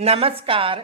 नमस्कार।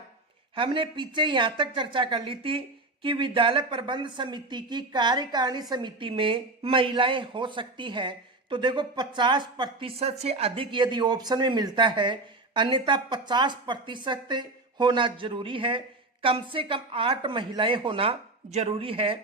हमने पीछे यहाँ तक चर्चा कर ली थी कि विद्यालय प्रबंध समिति की कार्यकारिणी समिति में महिलाएं हो सकती हैं। तो देखो 50% से अधिक यदि ऑप्शन में मिलता है, अन्यथा 50% होना जरूरी है। कम से कम 8 महिलाएं होना जरूरी है।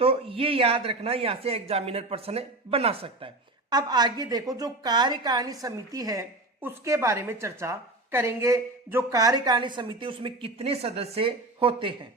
तो ये याद रखना, यहाँ से एग्जामिनर प्रश्न बना सकता है। अब आगे देखो, जो कार्यकारिणी समिति है उसके बारे में चर्चा करेंगे। जो कार्यकारिणी समिति उसमें कितने सदस्य होते हैं।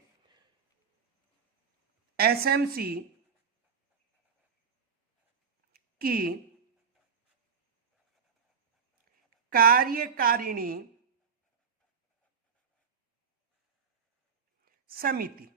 एसएमसी की कार्यकारिणी समिति,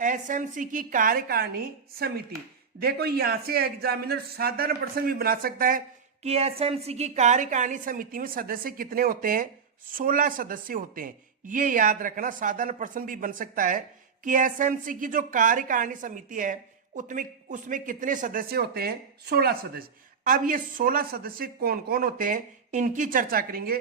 एसएमसी की कार्यकारिणी समिति, देखो यहां से एग्जामिनर साधारण प्रश्न भी बना सकता है कि एसएमसी की कार्यकारिणी समिति में सदस्य कितने होते हैं। 16 सदस्य होते हैं। ये याद रखना, साधारण प्रश्न भी बन सकता है कि एसएमसी की जो कार्यकारिणी समिति है उसमें कितने सदस्य होते हैं। 16 सदस्य। अब ये 16 सदस्य कौन कौन होते हैं, इनकी चर्चा करेंगे।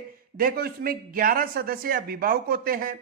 देखो इसमें 11 सदस्य अभिभावक होते हैं।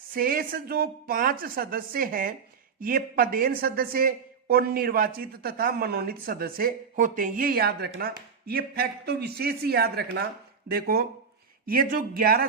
शेष जो 5 सदस्य हैं ये पदेन सदस्य और निर्वाचित तथा मनोनीत सदस्य होते हैं। ये याद रखना, ये फैक्ट तो विशेष ही याद रखना। देखो ये जो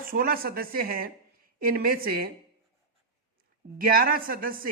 16 सदस्य हैं, इनमें से 11 सदस्य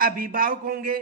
अभिभावक होंगे,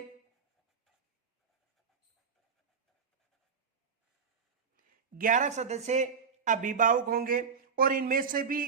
11 सदस्य अभिभावक होंगे और इनमें से भी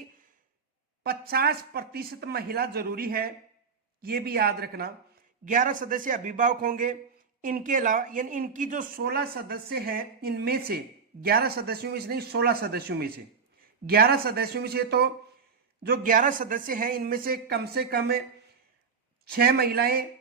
50% महिला जरूरी है। ये भी याद रखना, 11 सदस्य अभिभावक होंगे। इनके अलावा यानी इनकी जो 16 सदस्य हैं, इनमें से 11 सदस्यों में से नहीं, 16 सदस्यों में से 11 सदस्यों में से, तो जो 11 सदस्य हैं इनमें से कम 6 महिलाएं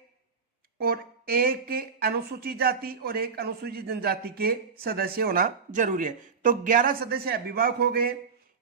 और एक अनुसूचित जाति और एक अनुसूचित जनजाति के सदस्य होना जरूरी है। तो 11 सदस्य अभिभावक हो गए।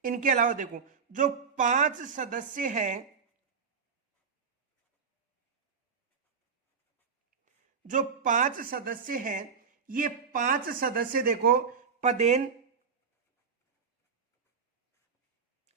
इनके अलावा देखो जो 5 सदस्य हैं, जो 5 सदस्य हैं, ये 5 सदस्य देखो पदेन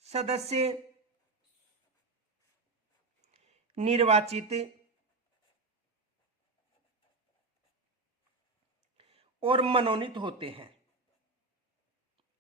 सदस्य, निर्वाचित और मनोनीत होते हैं।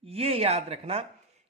ये याद रखना,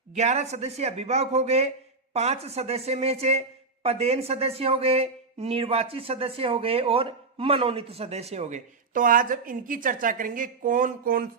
11 सदस्य अभिभावक हो गए, 5 सदस्य में से पदेन सदस्य हो गए, निर्वाचित सदस्य हो गए और मनोनीत सदस्य हो गए। तो आज अब इनकी चर्चा करेंगे, कौन कौन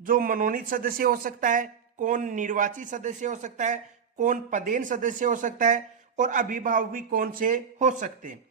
जो मनोनीत सदस्य हो सकता है, कौन निर्वाचित सदस्य हो सकता है, कौन पदेन सदस्य हो सकता है और अभिभावक भी कौन से हो सकते हैं।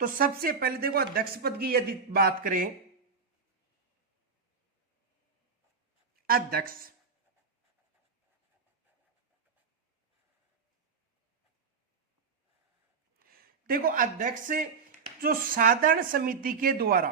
तो सबसे पहले देखो अध्यक्ष पद की यदि बात करें, अध्यक्ष, देखो अध्यक्ष जो साधारण समिति के द्वारा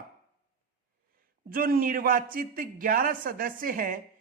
जो निर्वाचित 11 सदस्य हैं,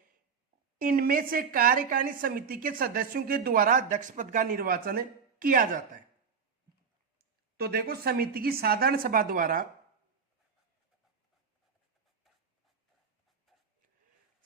इनमें से कार्यकारिणी समिति के सदस्यों के द्वारा अध्यक्ष पद का निर्वाचन किया जाता है। तो देखो समिति की साधारण सभा द्वारा,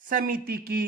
समिति की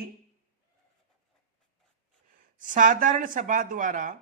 साधारण सभा द्वारा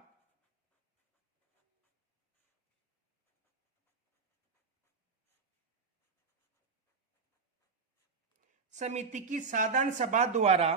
समिति की साधारण सभा द्वारा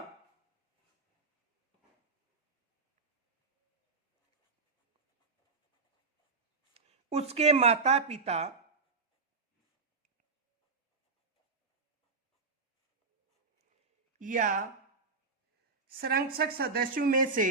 उसके माता पिता या संरक्षक सदस्यों में से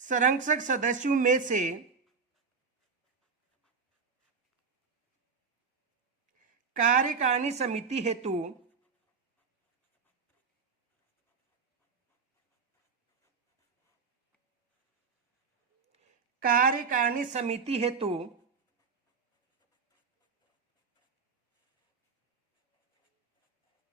संरक्षक सदस्यों में से कार्यकारिणी समिति हेतु कार्यकारिणी समिति हेतु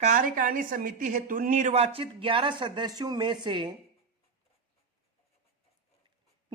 कार्यकारिणी समिति हेतु निर्वाचित 11 सदस्यों में से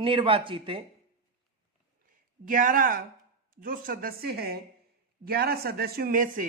निर्वाचित 11 जो सदस्य हैं, 11 सदस्यों में से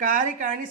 कार्यकारिणी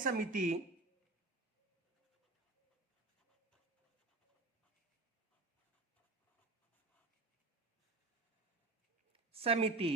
समिति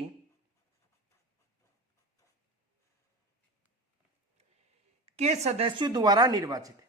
के सदस्यों द्वारा निर्वाचित है।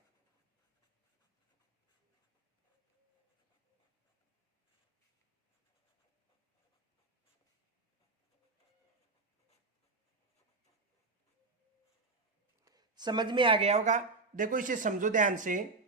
समझ में आ गया होगा। देखो इसे समझो ध्यान से।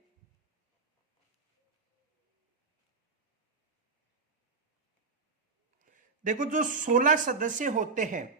देखो जो 16 सदस्य होते हैं,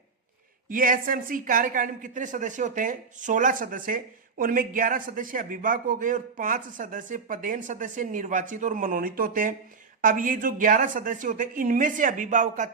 ये एसएमसी कार्यकारिणी में कितने सदस्य होते हैं? 16 सदस्य। उनमें 11 सदस्य अभिभावक हो गए और 5 सदस्य पदेन सदस्य निर्वाचित और मनोनीत होते हैं। अब ये जो 11 सदस्य होते हैं, इनमें से अभिभावक का,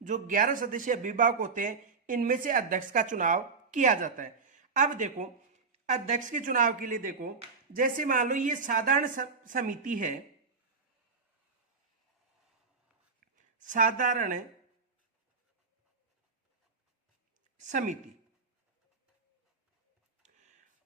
जो 11 सदस्य अभिभावक होते हैं, इनमें से अध्यक्ष का चुनाव किया जाता है। अब देखो अध्यक्ष के चुनाव के लिए देखो, जैसे मान लो ये साधारण समिति है, साधारण समिति,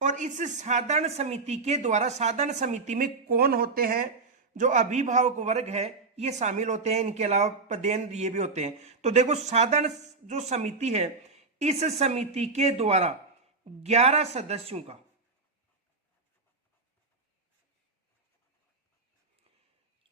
और इस साधारण समिति के द्वारा, साधारण समिति में कौन होते हैं? जो अभिभावक वर्ग है ये शामिल होते हैं, इनके अलावा पदेन ये भी होते हैं। तो देखो साधारण जो समिति है, इस समिति के द्वारा 11 सदस्यों का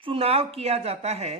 चुनाव किया जाता है।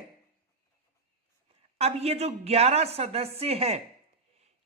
अब ये जो 11 सदस्य हैं,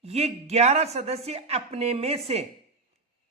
ये 11 सदस्य अपने में से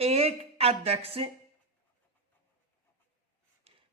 एक अध्यक्ष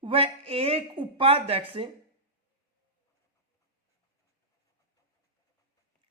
व एक उपाध्यक्ष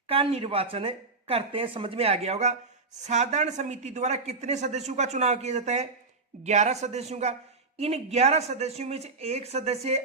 का निर्वाचन करते हैं। समझ में आ गया होगा। साधारण समिति द्वारा कितने सदस्यों का चुनाव किया जाता है? 11 सदस्यों का। इन 11 सदस्यों में से एक सदस्य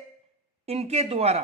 इनके द्वारा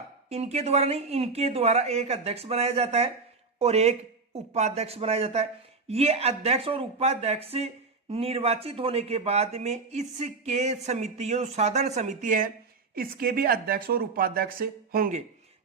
एक अध्यक्ष बनाया जाता है और एक उपाध्यक्ष बनाया जाता है। ये अध्यक्ष और उपाध्यक्ष निर्वाचित होने के बाद में इसके समिति, जो साधारण समिति है, इसके भी अध्यक्ष और उपाध्यक्ष होंगे।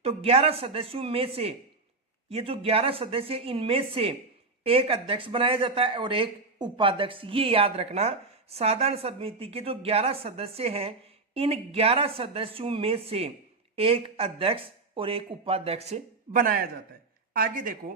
तो 11 सदस्यों में से, ये जो 11 सदस्य, इनमें से एक अध्यक्ष बनाया जाता है और एक उपाध्यक्ष। ये याद रखना, साधारण समिति के जो 11 सदस्य हैं, इन 11 सदस्यों में से एक अध्यक्ष और एक उपाध्यक्ष बनाया जाता है। आगे देखो,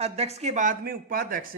अध्यक्ष के बाद में उपाध्यक्ष।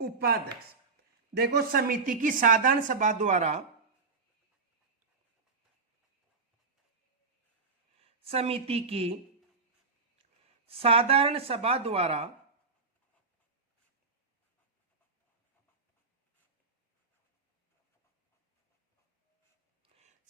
उपाध्यक्ष देखो समिति की साधारण सभा द्वारा, समिति की साधारण सभा द्वारा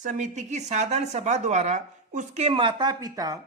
समिति की साधारण सभा द्वारा उसके माता पिता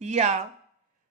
या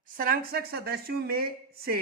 संरक्षक सदस्यों में से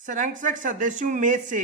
संरक्षक सदस्यों में से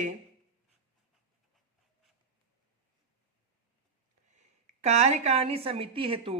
कार्यकारिणी समिति हेतु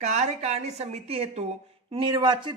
कार्यकारिणी समिति हेतु निर्वाचित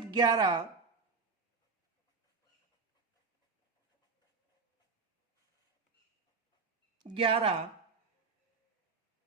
11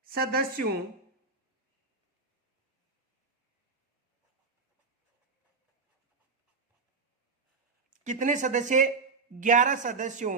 सदस्यों कितने सदस्य? 11 सदस्यों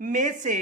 में से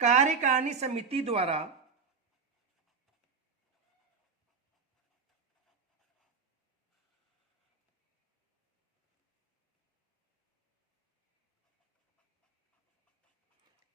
कार्यकारिणी समिति द्वारा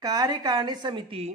कार्यकारिणी समिति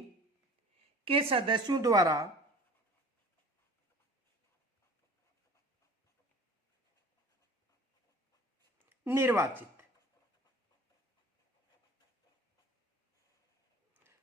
के सदस्यों द्वारा निर्वाचित।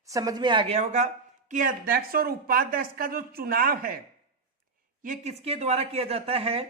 समझ में आ गया होगा कि अध्यक्ष और उपाध्यक्ष का जो चुनाव है ये किसके द्वारा किया जाता है?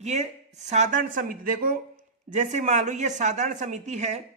ये साधारण समिति, देखो जैसे मान लो ये साधारण समिति है,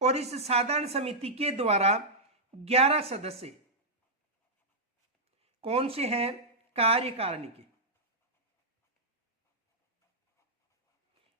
और इस साधारण समिति के द्वारा 11 सदस्य कौन से हैं? कार्यकारिणी के।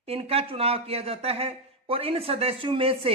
इनका चुनाव किया जाता है और इन सदस्यों में से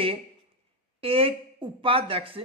एक उपाध्यक्ष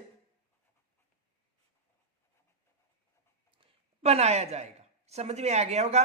बनाया जाएगा। समझ में आ गया होगा।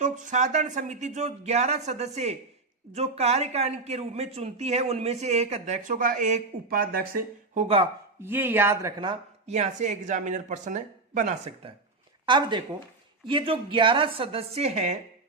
तो साधारण समिति जो 11 सदस्य जो कार्यकारिणी के रूप में चुनती है उनमें से एक अध्यक्ष होगा, एक उपाध्यक्ष होगा। ये याद रखना, यहां से एग्जामिनर प्रश्न बना सकता है। अब देखो ये जो 11 सदस्य हैं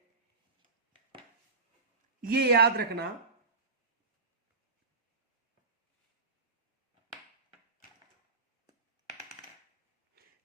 ये याद रखना,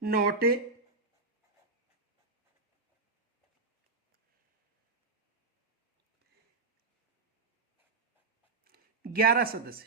नोट 11 सदस्य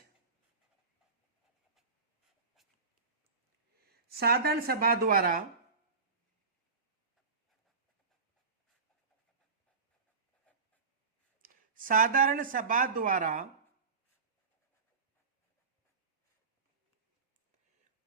साधारण सभा द्वारा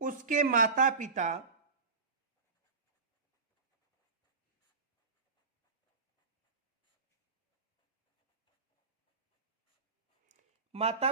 उसके माता पिता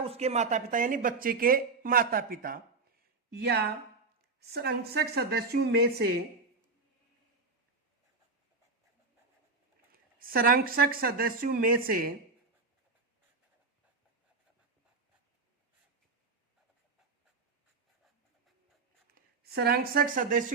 उसके माता पिता यानी बच्चे के माता पिता या संरक्षक सदस्यों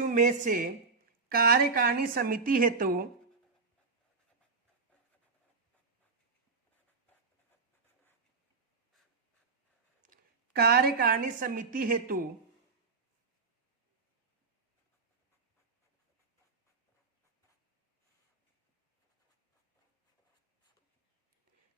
में से कार्यकारिणी समिति हेतु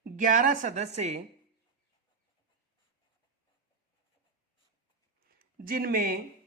ग्यारह सदस्य जिनमें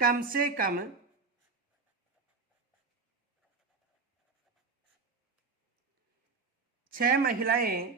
कम से कम 6 महिलाएं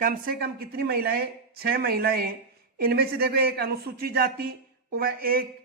कम से कम कितनी महिलाएं? 6 महिलाएं। इनमें से देखो एक अनुसूचित जाति व एक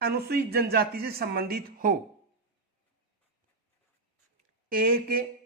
अनुसूचित जनजाति से संबंधित हो। एक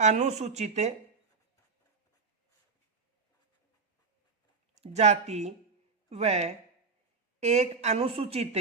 अनुसूचित जाति व एक अनुसूचित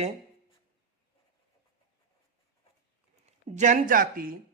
जनजाति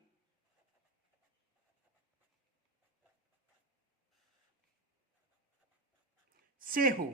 से हो।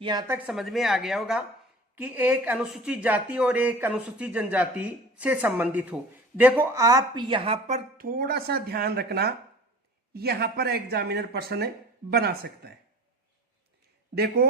यहां तक समझ में आ गया होगा कि एक अनुसूचित जाति और एक अनुसूचित जनजाति से संबंधित हो। देखो आप यहां पर थोड़ा सा ध्यान रखना, यहां पर एग्जामिनर प्रश्न बना सकता है। देखो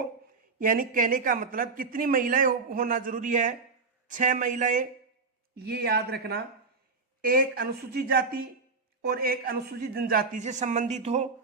यानी कहने का मतलब कितनी महिलाएं होना जरूरी है? 6 महिलाएं, ये याद रखना। एक अनुसूचित जाति और एक अनुसूचित जनजाति से संबंधित हो,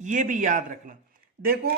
ये भी याद रखना। देखो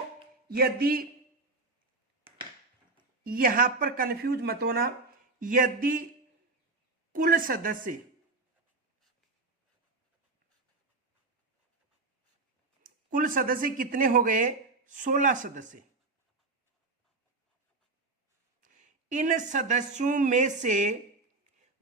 यदि यहां पर कंफ्यूज मत होना, यदि कुल सदस्य कितने हो गए? 16 सदस्य। इन सदस्यों में से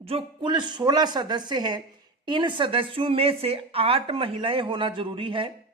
जो कुल 16 सदस्य हैं, इन सदस्यों में से 8 महिलाएं होना जरूरी है।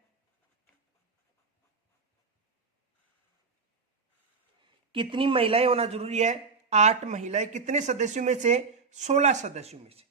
कितनी महिलाएं होना जरूरी है? 8 महिलाएं। कितने सदस्यों में से? 16 सदस्यों में से,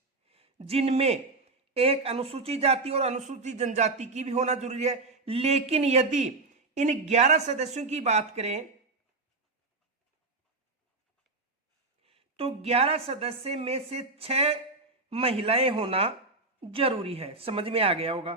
जिनमें एक अनुसूचित जाति और अनुसूचित जनजाति की भी होना जरूरी है। लेकिन यदि इन 11 सदस्यों की बात करें तो 11 सदस्य में से 6 महिलाएं होना जरूरी है। समझ में आ गया होगा।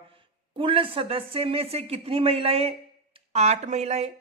कुल सदस्य में से कितनी महिलाएं? 8 महिलाएं।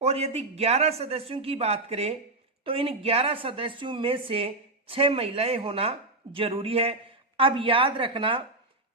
और यदि 11 सदस्यों की बात करें तो इन 11 सदस्यों में से 6 महिलाएं होना जरूरी है। अब याद रखना,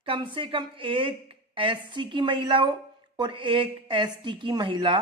कम से कम एक एससी की महिला हो और एक एसटी की महिला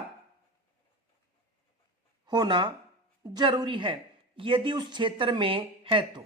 होना जरूरी है यदि उस क्षेत्र में है तो।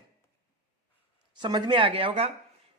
समझ में आ गया होगा।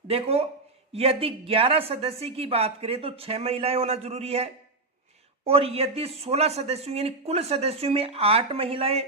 देखो, यदि 11 सदस्य की बात करें तो 6 महिलाएं होना जरूरी है, और यदि 16 सदस्यों यानी कुल सदस्यों में 8 महिलाएं,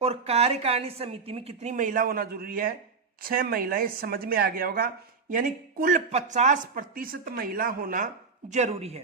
और कार्यकारिणी समिति में कितनी महिला होना जरूरी है? 6 महिलाएं। समझ में आ गया होगा। यानी कुल 50% महिला होना जरूरी है।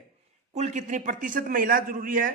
कुल कितनी प्रतिशत महिला जरूरी है,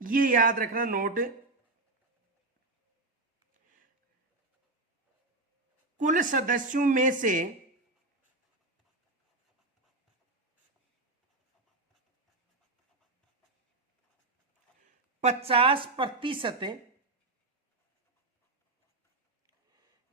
ये याद रखना, नोट। कुल सदस्यों में से 50%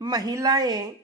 महिलाएं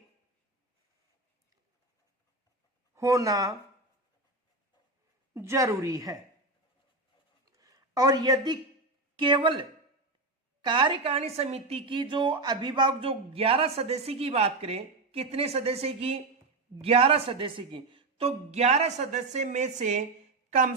होना जरूरी है। और यदि केवल कार्यकारिणी समिति की जो अभिभावक जो 11 सदस्य की बात करें, कितने सदस्य की? 11 सदस्य की। तो 11 सदस्य में से कम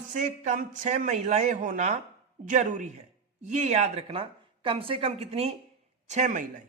6 महिलाएं होना जरूरी है। ये याद रखना, कम से कम कितनी? 6 महिलाएं।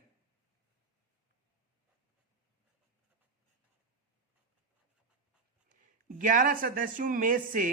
ग्यारह सदस्यों में से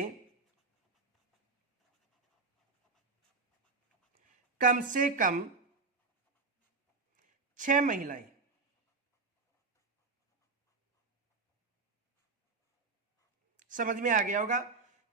कम 6 महिलाएं। समझ में आ गया होगा।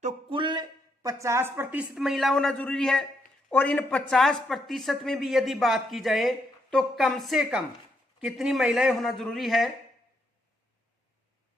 तो कुल 50% महिला होना जरूरी है, और इन 50% में भी यदि बात की जाए तो कम से कम कितनी महिलाएं होना जरूरी है?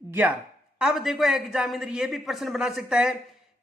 11। अब देखो, एग्जामिनर ये भी प्रश्न बना सकता है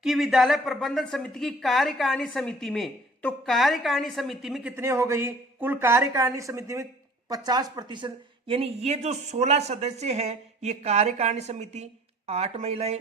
कि विद्यालय प्रबंधन समिति की कार्यकारिणी समिति में, तो कार्यकारिणी समिति में कितने हो गई? कुल कार्यकारिणी समिति में 50%, यानी ये जो 16 सदस्य हैं ये कार्यकारिणी समिति, 8 महिलाएं।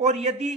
और यदि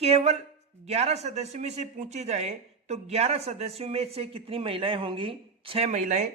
केवल 11 सदस्यों में से पूछे जाए तो 11 सदस्यों में से कितनी महिलाएं होंगी? 6 महिलाएं।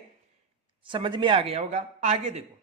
समझ में आ गया होगा। आगे देखो,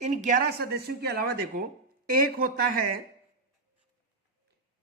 इन 11 सदस्यों के अलावा देखो, एक होता है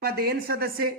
पदेन सदस्य,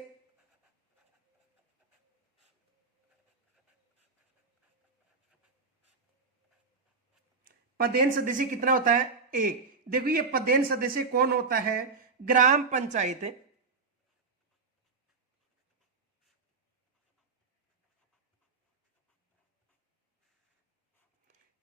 पदेन सदस्य कितना होता है? एक। देखो, ये पदेन सदस्य कौन होता है? ग्राम पंचायत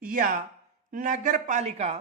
या नगर पालिका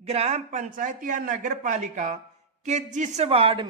ग्राम पंचायत या नगर पालिका के जिस वार्ड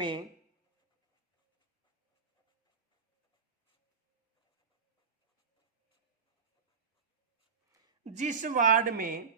में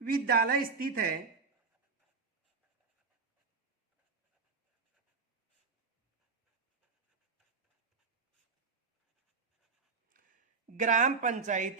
विद्यालय स्थित है, ग्राम पंचायत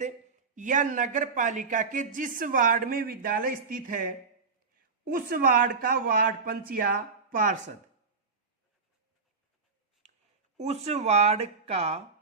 या नगर पालिका के जिस वार्ड में विद्यालय स्थित है उस वार्ड का वार्ड पंच या पार्षद, उस वार्ड का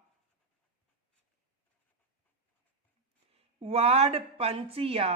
वार्ड पंच या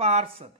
पार्षद।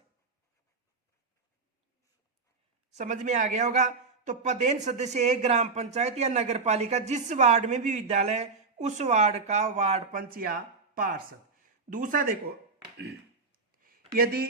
समझ में आ गया होगा। तो पदेन सदस्य एक ग्राम पंचायत या नगर पालिका जिस वार्ड में भी विद्यालय है उस वार्ड का वार्ड पंच या पार्षद। दूसरा देखो, यदि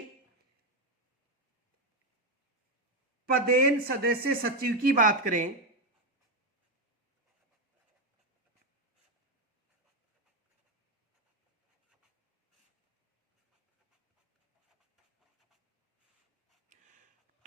पदेन सदस्य सचिव की बात करें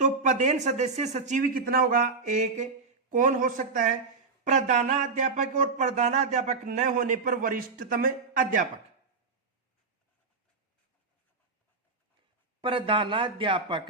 तो पदेन सदस्य सचिव कितना होगा? एक। कौन हो सकता है? प्रधानाध्यापक और प्रधानाध्यापक न होने पर वरिष्ठतम अध्यापक। प्रधानाध्यापक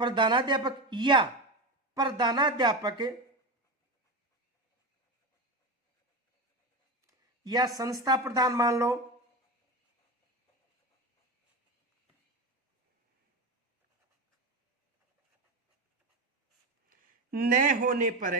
प्रधानाध्यापक या प्रधानाध्यापक या संस्था प्रधान मान लो, न होने पर,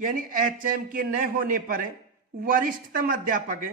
यानी एचएम के न होने पर वरिष्ठतम अध्यापक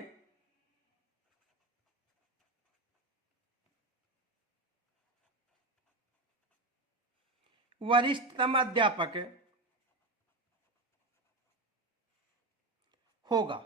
होगा।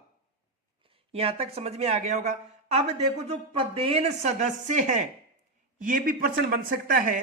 यहां तक समझ में आ गया होगा। अब देखो जो पदेन सदस्य हैं, ये भी प्रश्न बन सकता है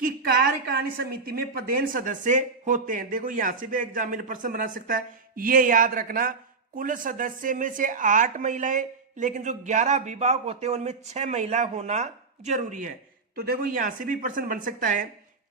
कि कार्यकारिणी समिति में पदेन सदस्य होते हैं। देखो यहां से भी एग्जामिनर प्रश्न बना सकता है। ये याद रखना, कुल सदस्य में से 8 महिलाएं, लेकिन जो 11 अभिभावक होते हैं उनमें 6 महिला होना जरूरी है। तो देखो यहां से भी प्रश्न बन सकता है,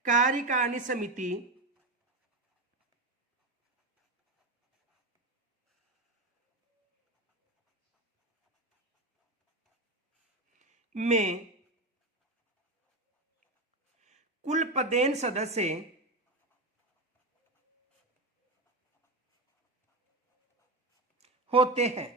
कार्यकारिणी समिति में कुल पदेन सदस्य होते हैं।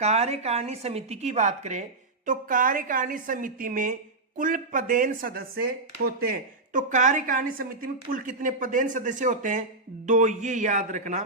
कार्यकारिणी समिति की बात करें तो कार्यकारिणी समिति में कुल पदेन सदस्य होते हैं। तो कार्यकारिणी समिति में कुल कितने पदेन सदस्य होते हैं? 2। ये याद रखना।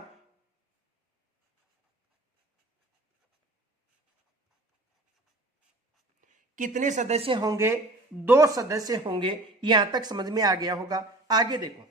कितने सदस्य होंगे? 2 सदस्य होंगे। यहां तक समझ में आ गया होगा। आगे देखो,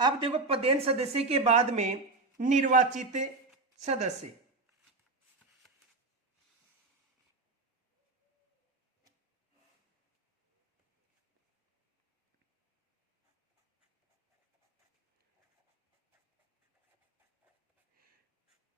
अब देखो पदेन सदस्य के बाद में निर्वाचित सदस्य।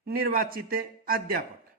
निर्वाचित अध्यापक,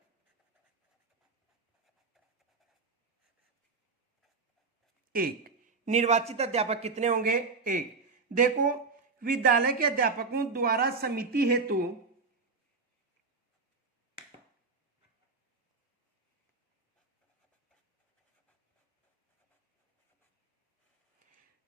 एक। निर्वाचित अध्यापक कितने होंगे? एक। देखो विद्यालय के अध्यापकों द्वारा समिति हेतु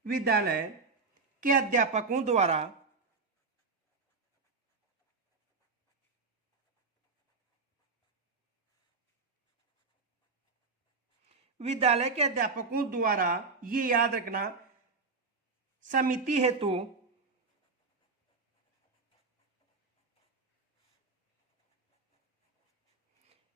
विद्यालय के अध्यापकों द्वारा विद्यालय के अध्यापकों द्वारा, ये याद रखना, समिति हेतु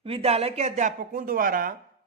विद्यालय के अध्यापकों द्वारा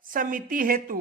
समिति हेतु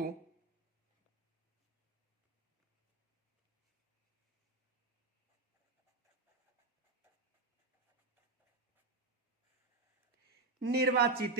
निर्वाचित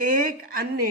एक अन्य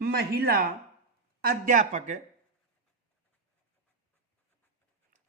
महिला अध्यापक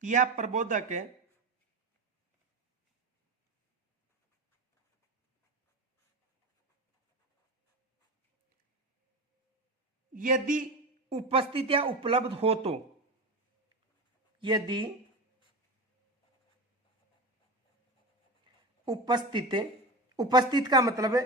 या प्रबोधक यदि उपस्थित या उपलब्ध हो तो, यदि उपस्थित, उपस्थित का मतलब है,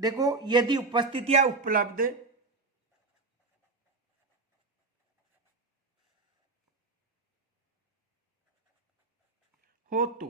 देखो यदि उपस्थित या उपलब्ध हो तो,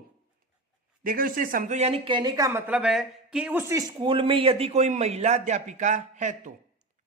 देखो इसे समझो, यानी कहने का मतलब है कि उस स्कूल में यदि कोई महिला अध्यापिका है तो,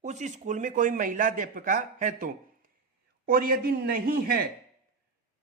उस स्कूल में कोई महिला अध्यापिका है तो, और यदि नहीं है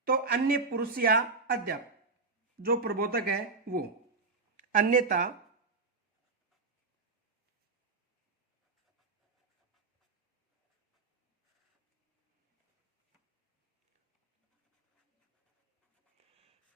तो अन्य पुरुष या अध्यापक जो प्रबोधक है वो, अन्यथा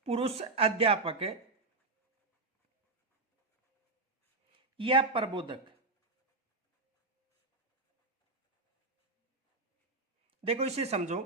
पुरुष अध्यापक या प्रबोधक। देखो इसे समझो,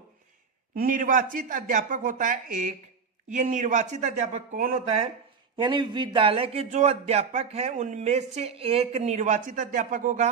निर्वाचित अध्यापक होता है एक। ये निर्वाचित अध्यापक कौन होता है? यानी विद्यालय के जो अध्यापक हैं उनमें से एक निर्वाचित अध्यापक होगा।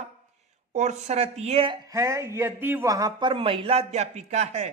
और शर्त यह है, यदि वहां पर महिला अध्यापिका है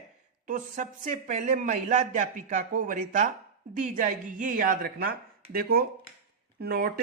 तो सबसे पहले महिला अध्यापिका को वरीयता दी जाएगी, ये याद रखना। देखो नोट,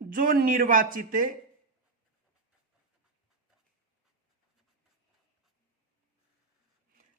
जो निर्वाचित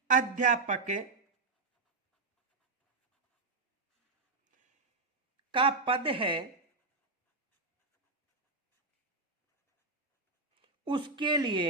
अध्यापक का पद है उसके लिए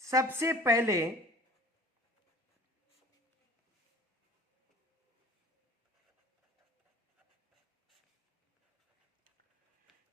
सबसे पहले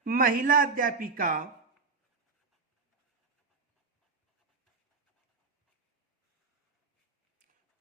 महिला अध्यापिका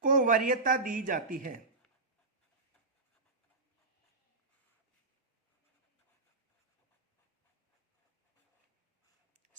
को वरीयता दी जाती है।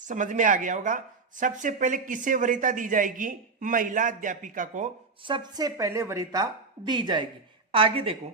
समझ में आ गया होगा। सबसे पहले किसे वरीयता दी जाएगी? महिला अध्यापिका को सबसे पहले वरीयता दी जाएगी। आगे देखो,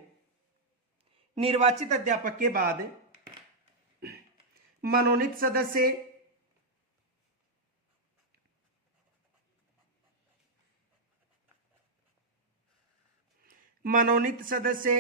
निर्वाचित अध्यापक के बाद मनोनीत सदस्य, मनोनीत सदस्य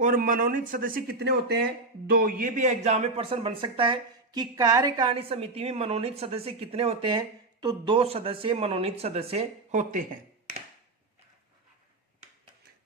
और मनोनीत सदस्य कितने होते हैं? 2। ये भी एग्जाम में प्रश्न बन सकता है कि कार्यकारिणी समिति में मनोनीत सदस्य कितने होते हैं? तो 2 सदस्य मनोनीत सदस्य होते हैं।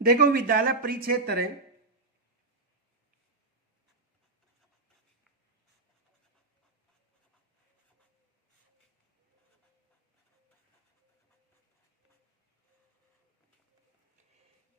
देखो विद्यालय परिक्षेत्र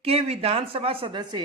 के विधानसभा सदस्य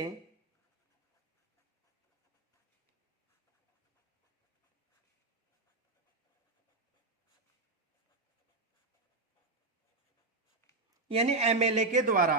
यानी एमएलए के द्वारा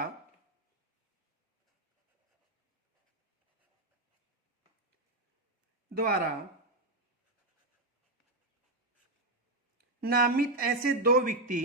नामित ऐसे 2 व्यक्ति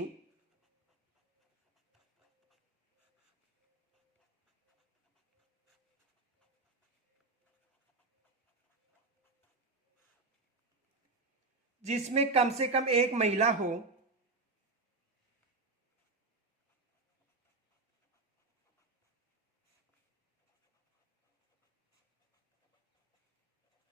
जिसमें कम से कम एक महिला हो,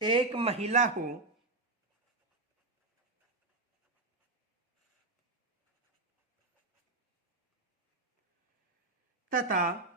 एक महिला हो तथा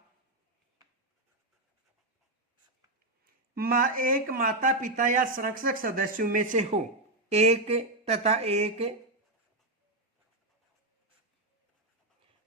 एक माता पिता या संरक्षक सदस्यों में से हो। एक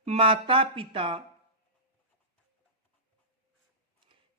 माता पिता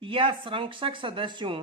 या संरक्षक सदस्यों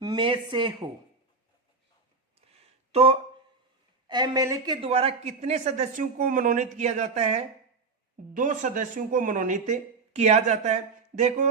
में से हो। तो एमएलए के द्वारा कितने सदस्यों को मनोनीत किया जाता है? 2 सदस्यों को मनोनीत किया जाता है। देखो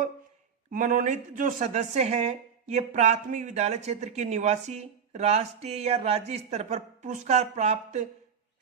मनोनीत जो सदस्य हैं ये प्राथमिक विद्यालय क्षेत्र के निवासी, राष्ट्रीय या राज्य स्तर पर पुरस्कार प्राप्त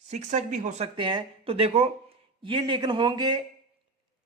शिक्षक भी हो सकते हैं। तो देखो ये लेखन होंगे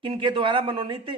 किनके द्वारा मनोनीत?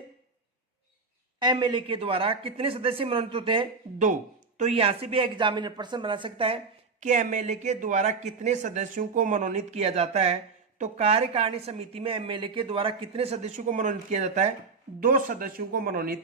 एमएलए के द्वारा। कितने सदस्य मनोनीत होते हैं? 2। तो यहां से भी एग्जामिनर प्रश्न बना सकता है कि एमएलए के द्वारा कितने सदस्यों को मनोनीत किया जाता है। तो कार्यकारिणी समिति में एमएलए के द्वारा कितने सदस्यों को मनोनीत किया जाता है? 2 सदस्यों को मनोनीत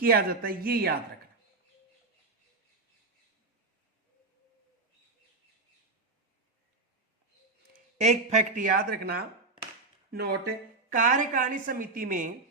किया जाता है, ये याद रखना। एक फैक्ट याद रखना, नोट, कार्यकारिणी समिति में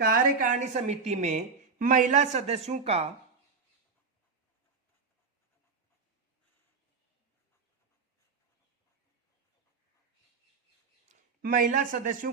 कार्यकारिणी समिति में महिला सदस्यों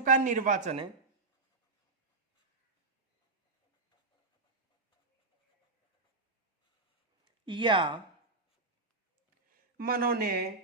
का निर्वाचन या मनोनयन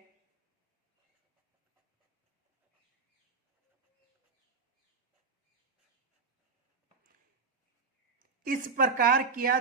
इस प्रकार किया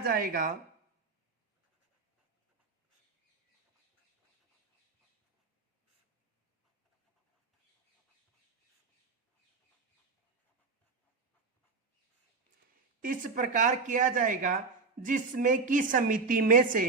जाएगा जिसमें कि समिति में से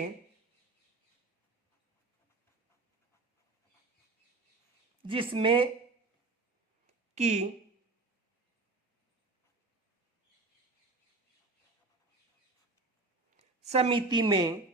समिति में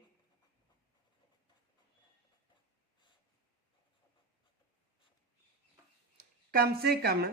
कम से कम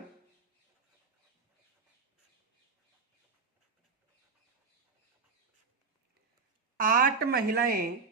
8 महिलाएं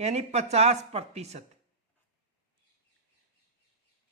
यानी 50%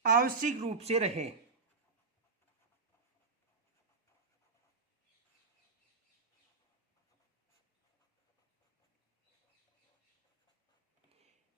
आवश्यक रूप से रहे।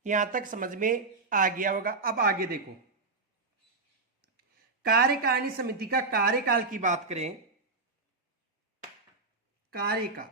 यहां तक समझ में आ गया होगा। अब आगे देखो, कार्यकारिणी समिति का कार्यकाल की बात करें। कार्यकाल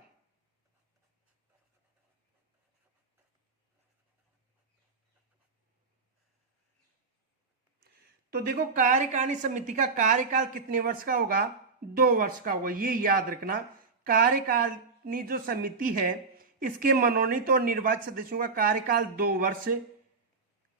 तो देखो, कार्यकारिणी समिति का कार्यकाल कितने वर्ष का होगा? 2 वर्ष का होगा। ये याद रखना, कार्यकारिणी जो समिति है इसके मनोनीत और निर्वाचित सदस्यों का कार्यकाल 2 वर्ष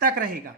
तक रहेगा।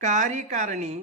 कार्यकारिणी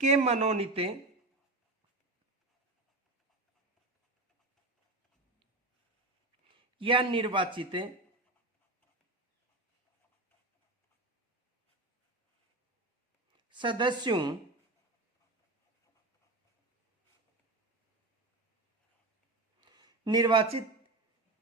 के मनोनीत या निर्वाचित सदस्यों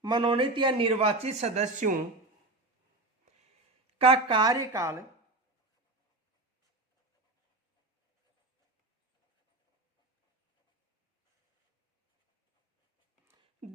मनोनीत या निर्वाचित सदस्यों का कार्यकाल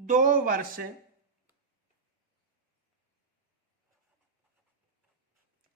2 वर्ष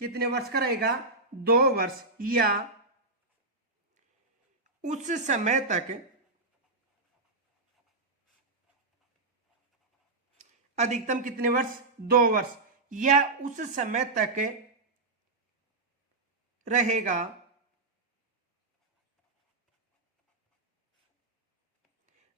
कितने वर्ष का रहेगा? 2 वर्ष या उस समय तक अधिकतम कितने वर्ष? 2 वर्ष या उस समय तक रहेगा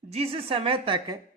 जिस समय तक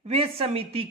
वे समिति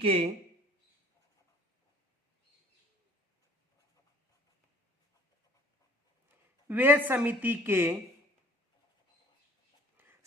के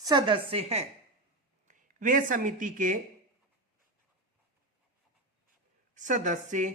सदस्य हैं। वे समिति के सदस्य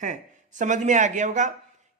हैं। समझ में आ गया होगा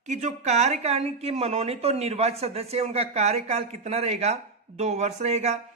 कि जो कार्यकारिणी के मनोनीत और निर्वाचित सदस्य हैं उनका कार्यकाल कितना रहेगा? 2 वर्ष रहेगा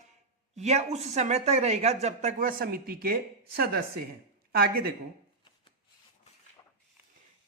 या उस समय तक रहेगा जब तक वह समिति के सदस्य हैं। आगे देखो,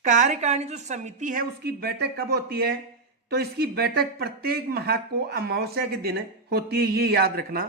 कार्यकारिणी जो समिति है उसकी बैठक कब होती है? तो इसकी बैठक प्रत्येक माह को अमावस्या के दिन होती है, ये याद रखना।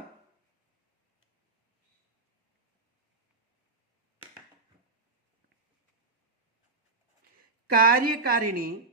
कार्यकारिणी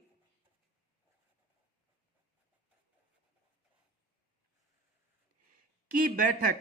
की बैठक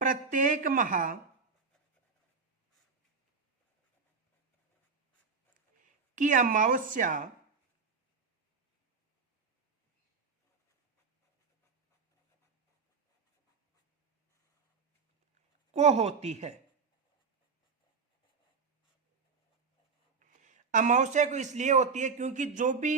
प्रत्येक माह की अमावस्या को होती है। अमावस्या को इसलिए होती है क्योंकि जो भी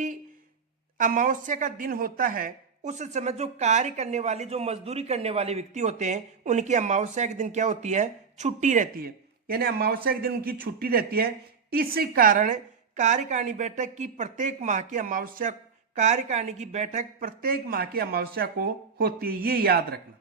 अमावस्या का दिन होता है उस समय जो कार्य करने वाले, जो मजदूरी करने वाले व्यक्ति होते हैं, उनकी अमावस्या के दिन क्या होती है, छुट्टी रहती है। यानी अमावस्या के दिन उनकी छुट्टी रहती है। इस कारण कार्यकारिणी बैठक की प्रत्येक माह की अमावस्या, कार्यकारिणी की बैठक प्रत्येक माह की अमावस्या को होती है, ये याद रखना।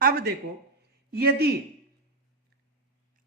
अब देखो, यदि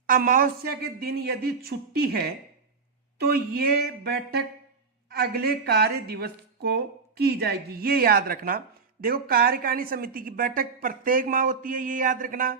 अमावस्या के दिन यदि छुट्टी है तो ये बैठक अगले कार्य दिवस को की जाएगी, ये याद रखना। देखो, कार्यकारिणी समिति की बैठक प्रत्येक माह होती है, ये याद रखना।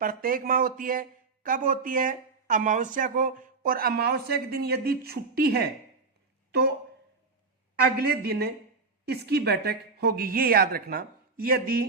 प्रत्येक माह होती है। कब होती है? अमावस्या को। और अमावस्या के दिन यदि छुट्टी है तो अगले दिन इसकी बैठक होगी, ये याद रखना। यदि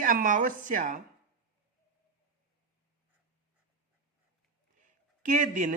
अमावस्या के दिन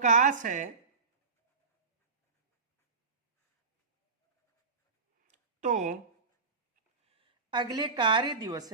अवकाश है तो अगले कार्य दिवस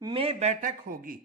में बैठक होगी।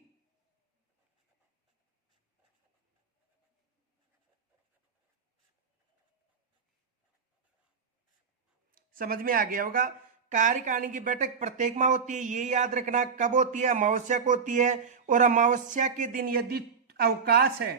समझ में आ गया होगा। कार्यकारिणी की बैठक प्रत्येक माह होती है, ये याद रखना। कब होती है? अमावस्या को होती है। और अमावस्या के दिन यदि अवकाश है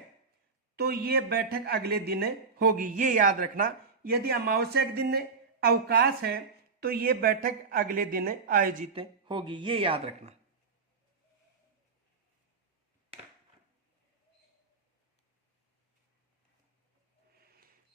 तो ये बैठक अगले दिन होगी, ये याद रखना। यदि अमावस्या के दिन अवकाश है तो ये बैठक अगले दिन आयोजित होगी, ये याद रखना।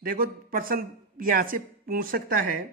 देखो, प्रश्न यहां से पूछ सकता है,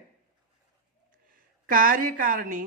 कार्यकारिणी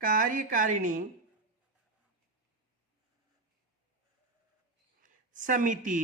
कार्यकारिणी समिति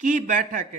की बैठक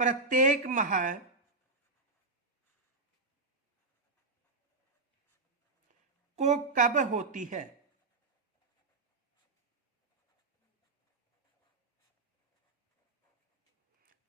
प्रत्येक माह को कब होती है?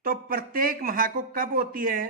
तो प्रत्येक माह को कब होती है?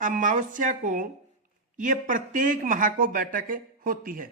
अमावस्या को। ये प्रत्येक माह को बैठक होती है,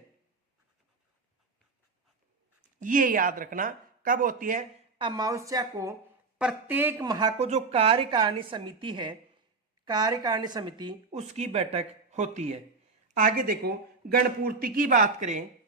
ये याद रखना। कब होती है? अमावस्या को। प्रत्येक माह को जो कार्यकारिणी समिति है, कार्यकारिणी समिति, उसकी बैठक होती है। आगे देखो, गणपूर्ति की बात करें।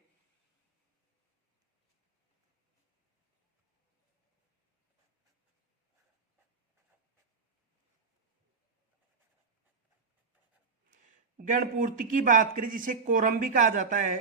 गणपूर्ति की बात करें, जिसे कोरम भी कहा जाता है,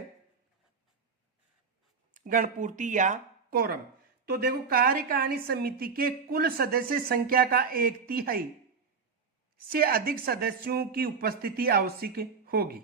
गणपूर्ति या कोरम। तो देखो, कार्यकारिणी समिति के कुल सदस्य संख्या का 1/3 से अधिक सदस्यों की उपस्थिति आवश्यक होगी।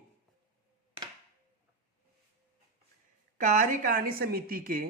कार्यकारिणी समिति के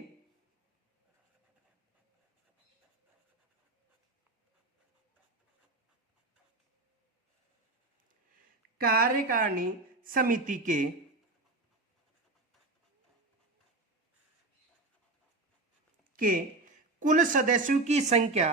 कार्यकारिणी समिति के कुल सदस्यों की संख्या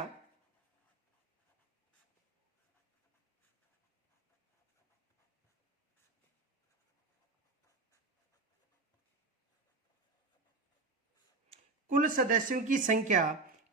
कुल सदस्यों की संख्या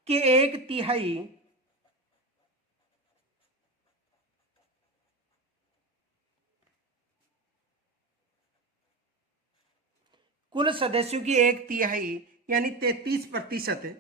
के 1/3 कुल सदस्यों की 1/3 यानी 33%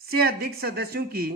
से अधिक सदस्यों की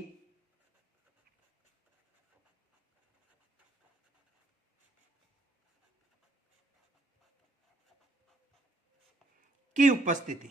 की उपस्थिति।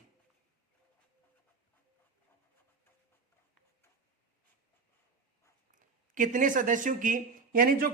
कितने सदस्यों की, यानी जो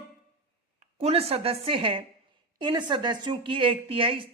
कुल सदस्य हैं इन सदस्यों की 1/3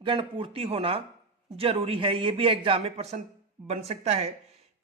गणपूर्ति होना जरूरी है। ये भी एग्जाम में प्रश्न बन सकता है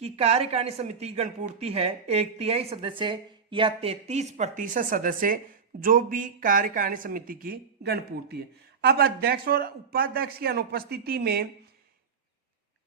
कि कार्यकारिणी समिति की गणपूर्ति है 1/3 सदस्य या 33% सदस्य, जो भी कार्यकारिणी समिति की गणपूर्ति है। अब अध्यक्ष और उपाध्यक्ष की अनुपस्थिति में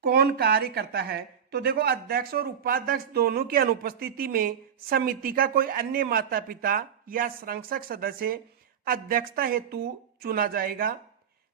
कौन कार्य करता है, तो देखो अध्यक्ष और उपाध्यक्ष दोनों की अनुपस्थिति में समिति का कोई अन्य माता पिता या संरक्षक सदस्य अध्यक्षता हेतु चुना जाएगा,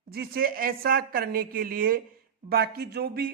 जिसे ऐसा करने के लिए बाकी जो भी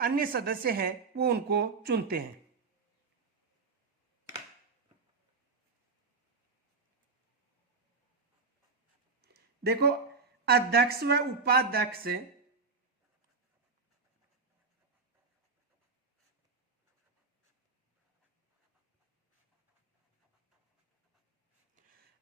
अन्य सदस्य हैं वो उनको चुनते हैं। देखो अध्यक्ष व उपाध्यक्ष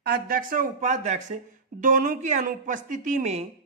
अध्यक्ष और उपाध्यक्ष दोनों की अनुपस्थिति में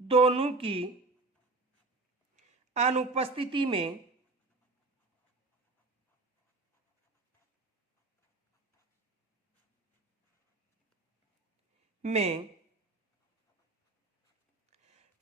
दोनों की अनुपस्थिति में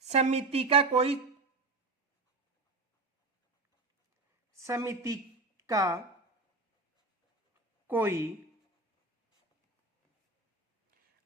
समिति का कोई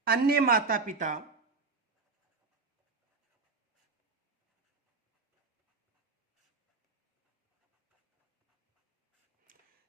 अन्य माता पिता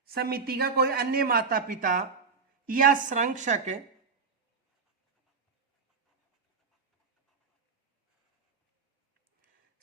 समिति का कोई अन्य माता पिता या संरक्षक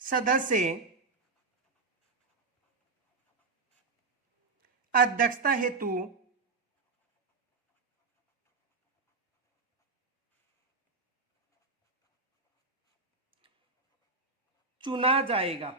सदस्य अध्यक्षता हेतु चुना जाएगा।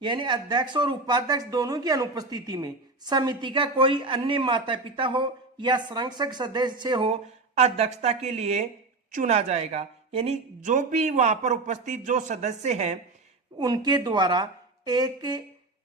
यानी अध्यक्ष और उपाध्यक्ष दोनों की अनुपस्थिति में समिति का कोई अन्य माता पिता हो या संरक्षक सदस्य हो अध्यक्षता के लिए चुना जाएगा। यानी जो भी वहां पर उपस्थित जो सदस्य हैं उनके द्वारा एक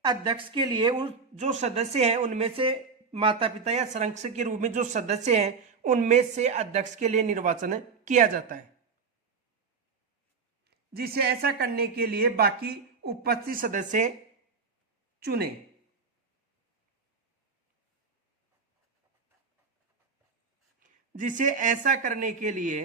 अध्यक्ष के लिए उन जो सदस्य हैं उनमें से माता पिता या संरक्षक के रूप में जो सदस्य हैं उनमें से अध्यक्ष के लिए निर्वाचन किया जाता है, जिसे ऐसा करने के लिए बाकी उपस्थित सदस्य चुने। जिसे ऐसा करने के लिए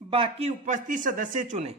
बाकी उपस्थित सदस्य चुने।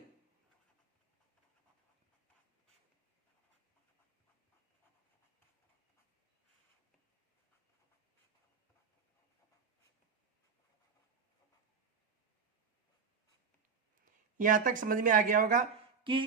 यहां तक समझ में आ गया होगा कि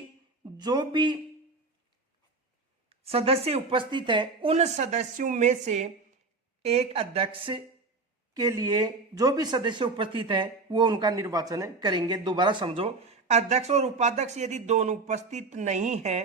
जो भी सदस्य उपस्थित है उन सदस्यों में से एक अध्यक्ष के लिए जो भी सदस्य उपस्थित है वो उनका निर्वाचन करेंगे। दोबारा समझो, अध्यक्ष और उपाध्यक्ष यदि दोनों उपस्थित नहीं है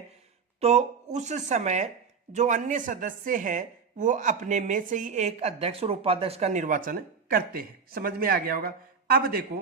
तो उस समय जो अन्य सदस्य हैं वो अपने में से ही एक अध्यक्ष और उपाध्यक्ष का निर्वाचन करते हैं। समझ में आ गया होगा। अब देखो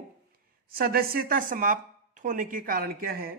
सदस्यता समाप्त होने के कारण क्या है।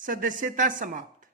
सदस्यता समाप्त,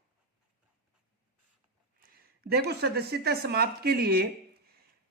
देखो सदस्यता समाप्त के लिए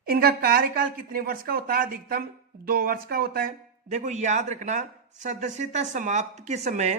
इनका कार्यकाल कितने वर्ष का होता है? अधिकतम 2 वर्ष का होता है। देखो याद रखना, सदस्यता समाप्त के समय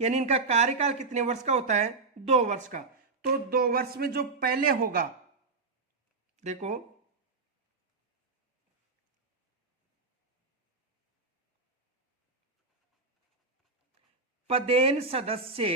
यानी इनका कार्यकाल कितने वर्ष का होता है? 2 वर्ष का। तो 2 वर्ष में जो पहले होगा, देखो पदेन सदस्य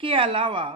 के अलावा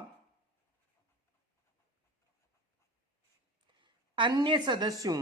अन्य सदस्यों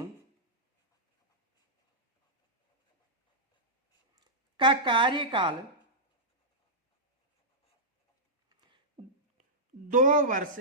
का कार्यकाल 2 वर्ष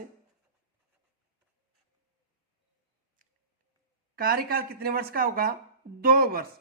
कार्यकाल कितने वर्ष का होगा? 2 वर्ष।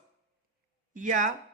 या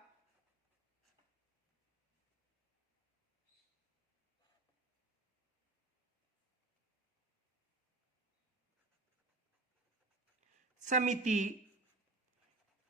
समिति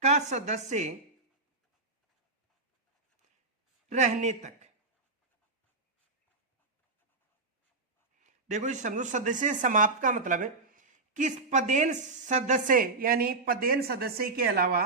का सदस्य रहने तक। देखो, समझो सदस्य समाप्त का मतलब है कि पदेन सदस्य यानी पदेन सदस्य के अलावा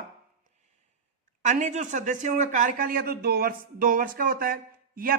अन्य जो सदस्य होंगे कार्यकाल या तो 2 वर्ष का होता है, या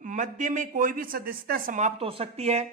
मध्य में कोई भी सदस्यता समाप्त हो सकती है।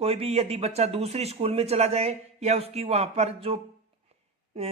कोई भी यदि बच्चा दूसरी स्कूल में चला जाए या उसकी वहां पर जो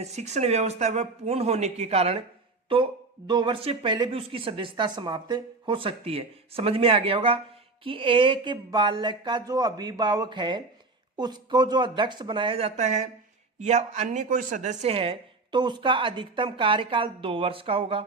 शिक्षण व्यवस्था वह पूर्ण होने के कारण, तो 2 वर्ष से पहले भी उसकी सदस्यता समाप्त हो सकती है। समझ में आ गया होगा कि एक बालक का जो अभिभावक है उसको जो अध्यक्ष बनाया जाता है या अन्य कोई सदस्य है तो उसका अधिकतम कार्यकाल 2 वर्ष का होगा।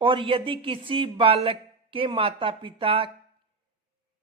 और यदि किसी बालक के माता पिता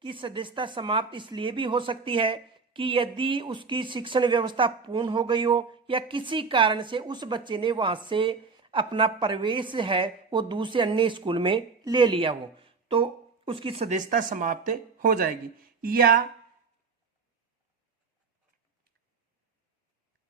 की सदस्यता समाप्त इसलिए भी हो सकती है कि यदि उसकी शिक्षण व्यवस्था पूर्ण हो गई हो या किसी कारण से उस बच्चे ने वहां से अपना प्रवेश है वो दूसरे अन्य स्कूल में ले लिया हो, तो उसकी सदस्यता समाप्त हो जाएगी। या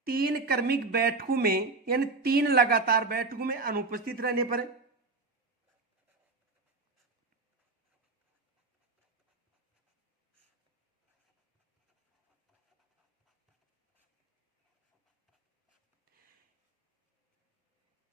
3 क्रमिक बैठकों में यानी 3 लगातार बैठकों में अनुपस्थित रहने पर,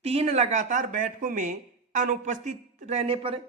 तीन लगातार बैठकों में अनुपस्थित रहने पर,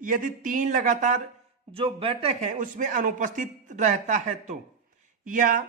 यदि 3 लगातार जो बैठक है उसमें अनुपस्थित रहता है तो, या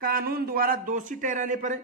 कानून द्वारा दोषी ठहराने पर,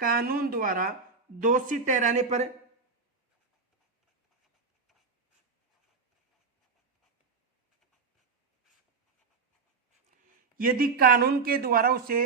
कानून द्वारा दोषी ठहराने पर, यदि कानून के द्वारा उसे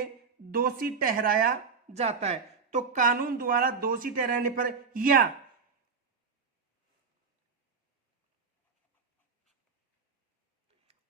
दोषी ठहराया जाता है तो कानून द्वारा दोषी ठहराने पर, या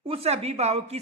उस अभिभावक की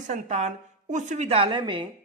संतान उस विद्यालय में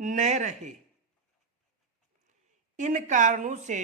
न रहे। इन कारणों से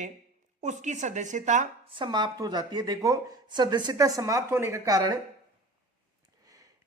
उसकी सदस्यता समाप्त हो जाती है। देखो, सदस्यता समाप्त होने का कारण,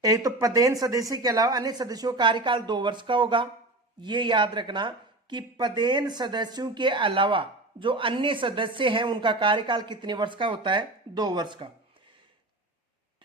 एक तो पदेन सदस्य के अलावा अन्य सदस्यों का कार्यकाल 2 वर्ष का होगा। ये याद रखना कि पदेन सदस्यों के अलावा जो अन्य सदस्य हैं उनका कार्यकाल कितने वर्ष का होता है? 2 वर्ष का।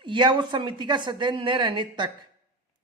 या वो समिति का सदस्य न रहने तक,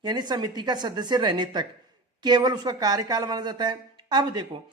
यानी समिति का सदस्य रहने तक केवल उसका कार्यकाल माना जाता है। अब देखो,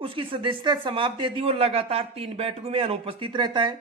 उसकी सदस्यता समाप्त यदि वो लगातार 3 बैठकों में अनुपस्थित रहता है,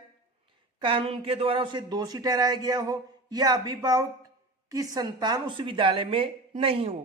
कानून के द्वारा उसे दोषी ठहराया गया हो, या अभिभावक की संतान उस विद्यालय में नहीं हो,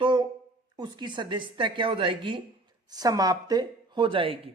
तो उसकी सदस्यता क्या हो जाएगी? समाप्त हो जाएगी।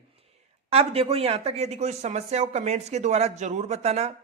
अब देखो, यहां तक यदि कोई समस्या हो कमेंट्स के द्वारा जरूर बताना।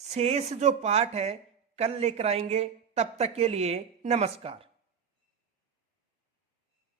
शेष जो पाठ है कल लेकर आएंगे। तब तक के लिए नमस्कार।